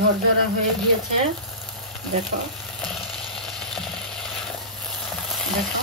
ঝরঝরা হয়ে গিয়েছে। দেখো দেখো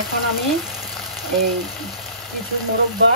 এখন আমি এই কিছু মোরব্বা,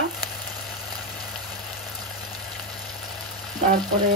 তারপরে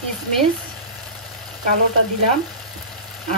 কিশমিশ কালোটা দিলাম,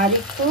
আর একটু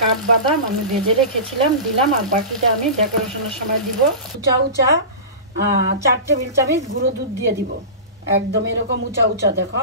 কাঠবাদাম আমি ভেজে রেখেছিলাম দিলাম, আর বাকিটা আমি ডেকোরেশনের সময় দিব। উঁচা উঁচা 4 টেবিল চামচ গুঁড়ো দুধ দিয়ে দিব, একদম এরকম উঁচা উঁচা। দেখো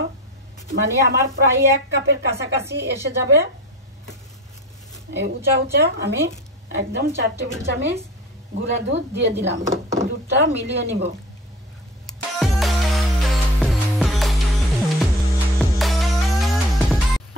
মানে আমার প্রায় 1 কাপের কাছাকাছি এসে যাবে। এই উঁচা উঁচা আমি একদম 4 টেবিল চামচ গুঁড়া দুধ দিয়ে দিলাম। দুধটা মিলিয়ে নিব।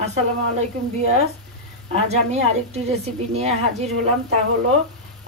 আসসালামু আলাইকুম ভিউয়ার্স, আজ আমি আরেকটি রেসিপি নিয়ে হাজির হলাম। তা হলো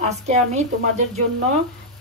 আজকে আমি তোমাদের জন্য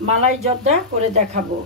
মালাই জর্দা করে দেখাবো।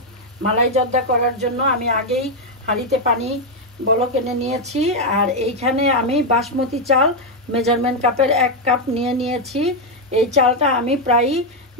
মালাই জর্দা করার জন্য আমি আগেই হাঁড়িতে পানি বলক এনে নিয়েছি, আর এইখানে আমি বাসমতি চাল মেজারমেন্ট কাপের 1 কাপ নিয়েছি। এই চালটা আমি প্রায়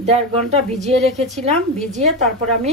1.5 ঘন্টা ভিজিয়ে রেখেছিলাম। ভিজিয়ে তারপর আমি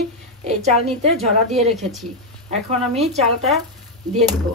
এই চাল নিতে ঝরা দিয়ে রেখেছি। এখন আমি চালটা দিয়ে দিব,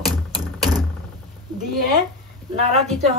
দিয়ে নাড়া দিতে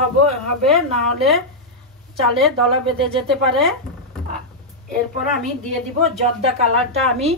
হবে, না হলে চালে দলা বেঁধে যেতে পারে। এরপর আমি দিয়ে দিব জর্দা কালারটা আমি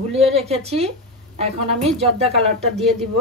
গুলিয়ে রেখেছি। এখন আমি জর্দা কালারটা দিয়ে দিব।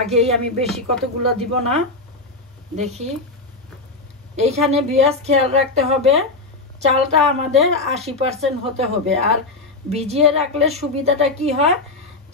আগেই আমি বেশি কতগুলো দিব না। দেখি এইখানে বিয়াস খেয়াল রাখতে হবে, চালটা আমাদের 80% হতে হবে। আর ভিজিয়ে রাখলে সুবিধাটা কি হয়,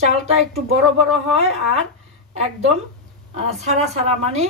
চালটা একটু বড় বড় হয় আর একদম সারা সারা, মানে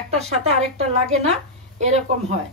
একটার সাথে আরেকটা লাগে না, এরকম হয়।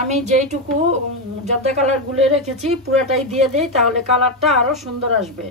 আমি যেইটুকু জর্দা কালার গুলে রেখেছি পুরোটাই দিয়ে দেই, তাহলে কালারটা আরো সুন্দর আসবে।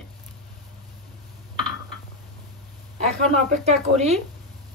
এখন অপেক্ষা করি,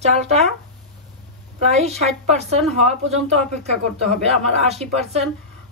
চালটা প্রায় 60% হওয়া পর্যন্ত অপেক্ষা করতে হবে। আমার 80%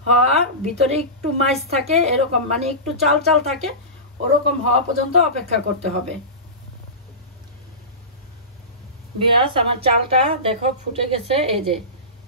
হওয়া, ভিতরে একটু মাইস থাকে এরকম, মানে একটু চাল চাল থাকে, ওরকম হওয়া পর্যন্ত অপেক্ষা করতে হবে। বিয়াস আমার চালটা দেখো ফুটে গেছে, এই যে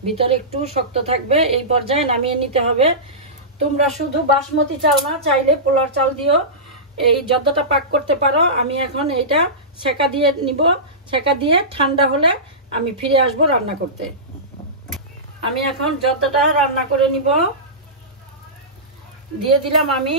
ভিতরে একটু শক্ত থাকবে, এই পর্যায়ে নামিয়ে নিতে হবে। তোমরা শুধু বাসমতি চাল না, চাইলে পোলার চাল দিও এই জর্দাটা পাক করতে পারো। আমি এখন এইটা ছেঁকা দিয়ে নিব, ছেঁকা দিয়ে ঠান্ডা হলে আমি ফিরে আসব রান্না করতে। আমি এখন জর্দাটা রান্না করে নিব। দিয়ে দিলাম আমি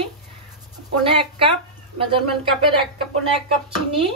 1.25 কাপ, মেজারমেন্ট কাপের 1.25 কাপ চিনি।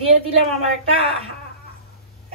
দিয়ে দিলাম আমার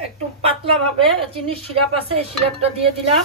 একটু পাতলা ভাবে চিনির সিরাপ আছে, এই সিরাপটা দিয়ে দিলাম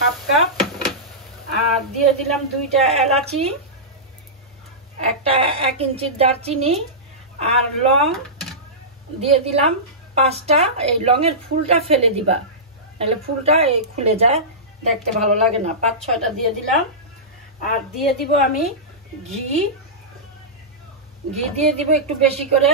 1/2 কাপ। আর দিয়ে দিলাম 2টা এলাচি, 1 ইঞ্চির দারচিনি, আর লং দিয়ে দিলাম 5টা। এই লংয়ের ফুলটা ফেলে দিবা, তাহলে ফুলটা এই খুলে যায়, দেখতে ভালো লাগে না। 5-6টা দিয়ে দিলাম। আর দিয়ে দিব আমি ঘি দিয়ে দিব একটু বেশি করে।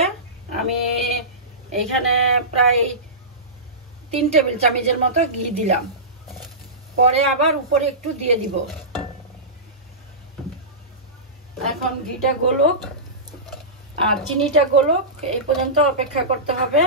আমি এইখানে প্রায় 3 টেবিল চামচের মতো ঘি দিলাম। পরে আবার উপরে একটু দিয়ে দিব। এখন ঘিটা গলুক আর চিনিটা গলুক, এই পর্যন্ত অপেক্ষা করতে হবে।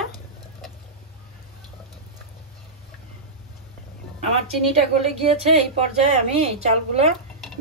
আমার চিনিটা গলে গিয়েছে, এই পর্যায়ে আমি এই চালগুলো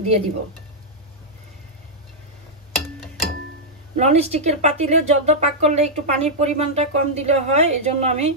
দিয়ে দিব। ননস্টিকের পাতিলে জর্দা পাক করলে একটু পানির পরিমাণটা কম দিলে হয়, এজন্য আমি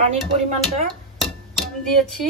পানির পরিমাণটা কম দিয়েছি।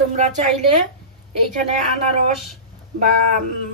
তোমরা চাইলে এইখানে আনারস বা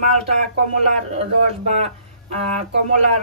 মালটা কমলার রস বা কমলার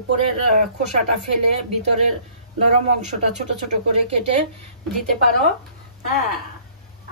উপরের খোসাটা ফেলে ভিতরের নরম অংশটা ছোট ছোট করে কেটে দিতে পারো। হ্যাঁ,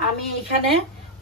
আমি এখানে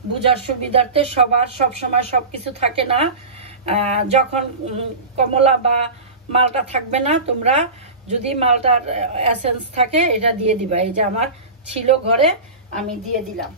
বুঝার সুবিধার্থে সবার সব সময় সবকিছু থাকে না। যখন কমলা বা মালটা থাকবে না, তোমরা যদি মালটার এসেন্স থাকে এটা দিয়ে দিবা। এই যে আমার ছিল ঘরে, আমি দিয়ে দিলাম।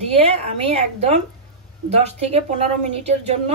দিয়ে আমি একদম 10 থেকে 15 মিনিটের জন্য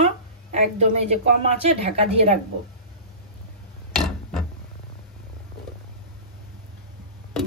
একদম এই যে কম আঁচে ঢাকা দিয়ে রাখবো।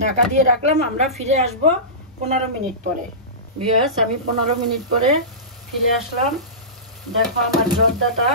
ঢাকা দিয়ে রাখলাম, আমরা ফিরে আসব 15 মিনিট পরে। ভিউয়ার্স, আমি 15 মিনিট পরে ফিরে আসলাম। দেখো আমার জর্দাটা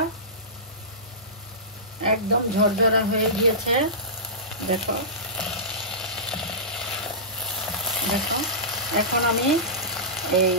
একদম ঝরঝরা হয়ে গিয়েছে। দেখো দেখো এখন আমি এই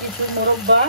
কিছু মোরব্বা,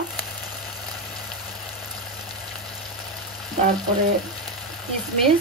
তারপরে কিশমিশ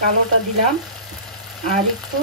কালোটা দিলাম, আর একটু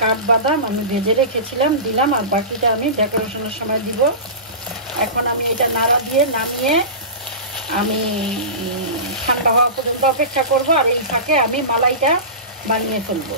কাঠবাদাম আমি ভেজে রেখেছিলাম দিলাম, আর বাকিটা আমি ডেকোরেশনের সময় দিব। এখন আমি এটা নাড়া দিয়ে নামিয়ে আমি ঠান্ডা হওয়া পর্যন্ত অপেক্ষা করব, আর এই ফাঁকে আমি মালাইটা বানিয়ে ফেলব।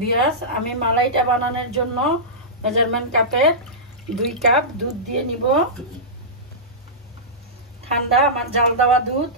ভিউয়ার্স, আমি মালাইটা বানানোর জন্য মেজারমেন্ট কাপের 2 কাপ দুধ দিয়ে নিব। ঠান্ডা আমার জাল দেওয়া দুধ।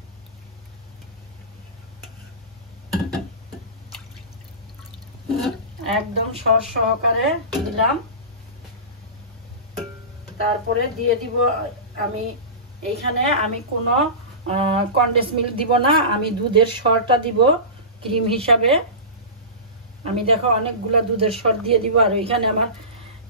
একদম সর সহকারে দিলাম। তারপরে দিয়ে দিব আমি এইখানে আমি কোনো কনডেন্স মিল্ক দিব না, আমি দুধের সরটা দিব ক্রিম হিসাবে। আমি দেখো অনেকগুলা দুধের সর দিয়ে দিব, আর ওইখানে আমার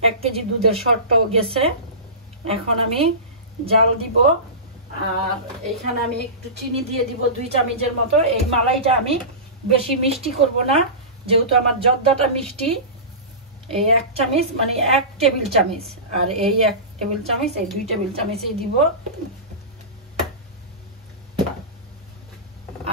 1 কেজি দুধের সরটাও গেছে। এখন আমি জাল দিব, আর এইখানে আমি একটু চিনি দিয়ে দিব 2 চামচের মতো। এই মালাইটা আমি বেশি মিষ্টি করব না, যেহেতু আমার জর্দাটা মিষ্টি। এই 1 চামচ মানে 1 টেবিল চামচ, আর এই 1 টেবিল চামচ, এই 2 টেবিল চামচই দিব।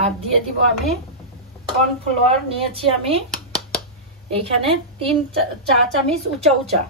আর দিয়ে দিব আমি কর্নফ্লাওয়ার নিয়েছি আমি এইখানে 3 চা চামচ উঁচা উঁচা।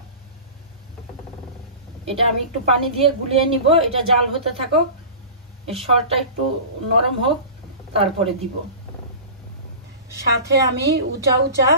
এটা আমি একটু পানি দিয়ে গুলিয়ে নিব, এটা জাল হতে থাকুক, এই সরটা একটু নরম হোক, তারপরে দিব। সাথে আমি উঁচা উঁচা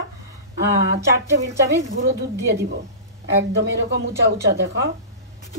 4 টেবিল চামচ গুঁড়ো দুধ দিয়ে দিব, একদম এরকম উঁচা উঁচা। দেখো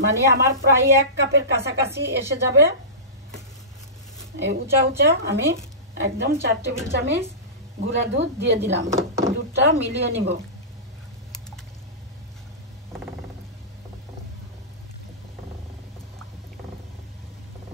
মানে আমার প্রায় 1 কাপের কাছাকাছি এসে যাবে। এই উঁচা উঁচা আমি একদম 4 টেবিল চামচ গুঁড়া দুধ দিয়ে দিলাম। দুধটা মিলিয়ে নিব।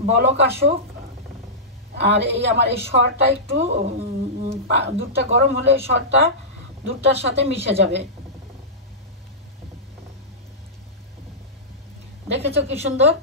বলক আসুক, আর এই আমার এই সরটা একটু দুধটা গরম হলে সরটা দুধটার সাথে মিশে যাবে। দেখেছো কি সুন্দর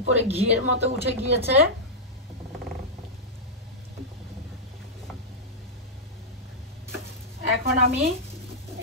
উপরে ঘিয়ের মতো উঠে গিয়েছে। এখন আমি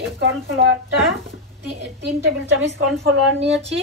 এই কর্নফ্লাওয়ারটা 3 টেবিল চামচ কর্নফ্লাওয়ার নিয়েছি,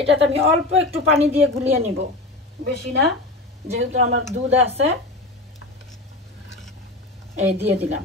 এটাতে আমি অল্প একটু পানি দিয়ে গুলিয়ে নিব, বেশি না, যেহেতু আমার দুধ আছে। এই দিয়ে দিলাম,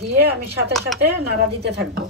দিয়ে আমি সাথে সাথে নাড়া দিতে থাকবো।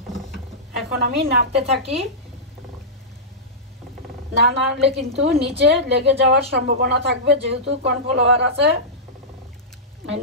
এখন আমি নাড়তে থাকি, না নাড়লে কিন্তু নিচে লেগে যাওয়ার সম্ভাবনা থাকবে, যেহেতু কর্নফ্লাওয়ার আছে,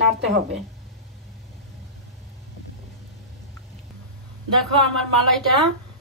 নাড়তে হবে। দেখো আমার মালাইটা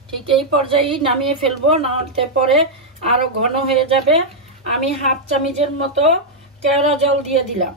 ঠিক এই পর্যায়ে নামিয়ে ফেলবো, নাড়তে পরে আরো ঘন হয়ে যাবে। আমি 1/2 চামচের মতো কেওড়া জল দিয়ে দিলাম,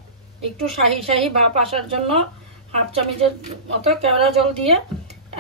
একটু শাহি শাহি ভাব আসার জন্য 1/2 চামচের মতো কেওড়া জল দিয়ে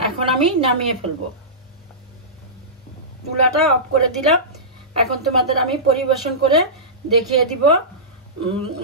এখন আমি নামিয়ে ফেলবো। চুলাটা অফ করে দিলাম। এখন তোমাদের আমি পরিবেশন করে দেখিয়ে দিব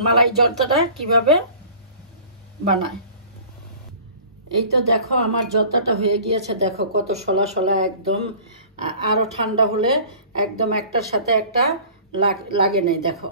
মালাই জর্দাটা কিভাবে বানায়। এই তো দেখো আমার জর্দাটা হয়ে গিয়েছে, দেখো কত সলা সলা একদম। আরো ঠান্ডা হলে একদম একটার সাথে একটা লাগে নাই। দেখো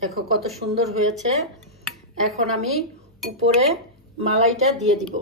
দেখো কত সুন্দর হয়েছে। এখন আমি উপরে মালাইটা দিয়ে দিব।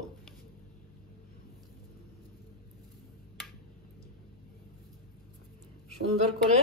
সুন্দর করে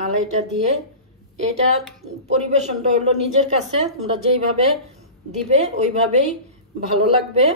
মালাইটা দিয়ে, এটা পরিবেশনটা হলো নিজের কাছে, তোমরা যেইভাবে দিবে ওইভাবেই ভালো লাগবে।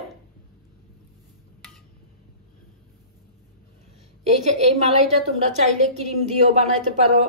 এই মালাইটা তোমরা চাইলে ক্রিম দিয়েও বানাইতে পারো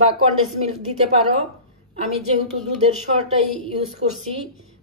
বা কনডেন্স মিল্ক দিতে পারো। আমি যেহেতু দুধের সরটাই ইউজ করছি,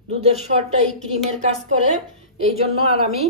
দুধের সরটাই ক্রিমের কাজ করে, এই জন্য আর আমি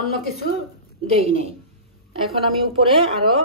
অন্য কিছু দেই নাই। এখন আমি উপরে আরো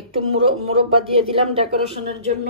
একটু মুরব্বা দিয়ে দিলাম ডেকোরেশনের জন্য,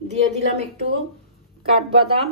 দিয়ে দিলাম একটু কাঠবাদাম।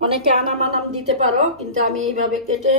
অনেকে আনাম আনাম দিতে পারো, কিন্তু আমি এইভাবে কেটে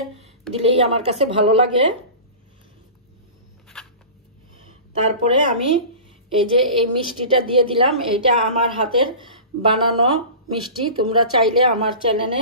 দিলেই আমার কাছে ভালো লাগে। তারপরে আমি এই যে এই মিষ্টিটা দিয়ে দিলাম, এইটা আমার হাতের বানানো মিষ্টি। তোমরা চাইলে আমার চ্যানেলে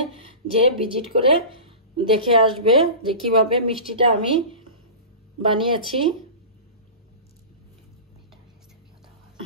যে ভিজিট করে দেখে আসবে যে কিভাবে মিষ্টিটা আমি বানিয়েছি।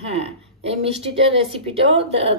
হ্যাঁ, এই মিষ্টিটার রেসিপিটাও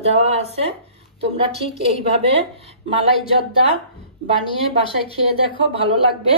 দেওয়া আছে। তোমরা ঠিক এইভাবে মালাই জর্দা বানিয়ে বাসায় খেয়ে দেখো, ভালো লাগবে।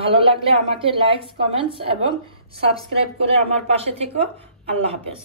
ভালো লাগলে আমাকে লাইকস, কমেন্টস এবং সাবস্ক্রাইব করে আমার পাশে থেকো। আল্লাহ হাফেজ।